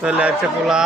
চলে আসছে পোলা।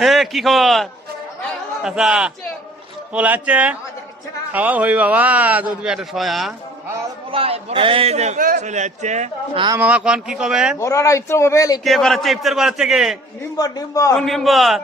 হে কি খবর? আচ্ছা পোলা আছে খাওয়া হই বাবা দুধ একটা ছয়। এই যে চলে যাচ্ছে। হ্যাঁ মামা কোন কি কবে কে করাচ্ছে ইফতার করাচ্ছে কে? কোন নিম্বর?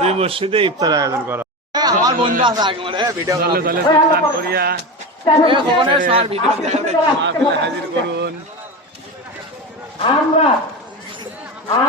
দুই মসজিদে ইফতার আয়োজন করা। আমার বন্ধু আছে আগে মানে ভিডিও চলে চলে স্নান করিয়া হাজির করুন।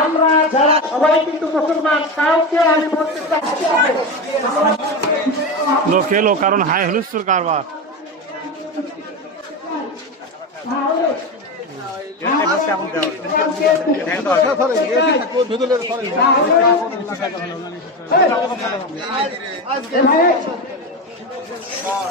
আমরা যারা সবাই কিন্তু মুসলমান, কাউকে আমি বলতে চাচ্ছি লোক এলো কারণ হাই হুলুস্তুর কারবার।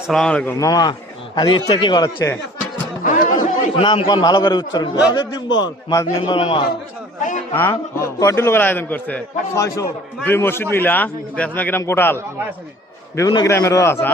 সালাম আলাইকুম মামা। আজ ইচ্ছা কি করাচ্ছে? নাম কোন ভালো করে উচ্চারণ মাঝ মেম্বার মামা। হ্যাঁ কটি লোকের আয়োজন করছে? 600 দুই মসজিদ মিলা দেশনা গ্রাম কোটাল বিভিন্ন গ্রামেরও আছে।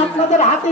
আপনাদের হাতে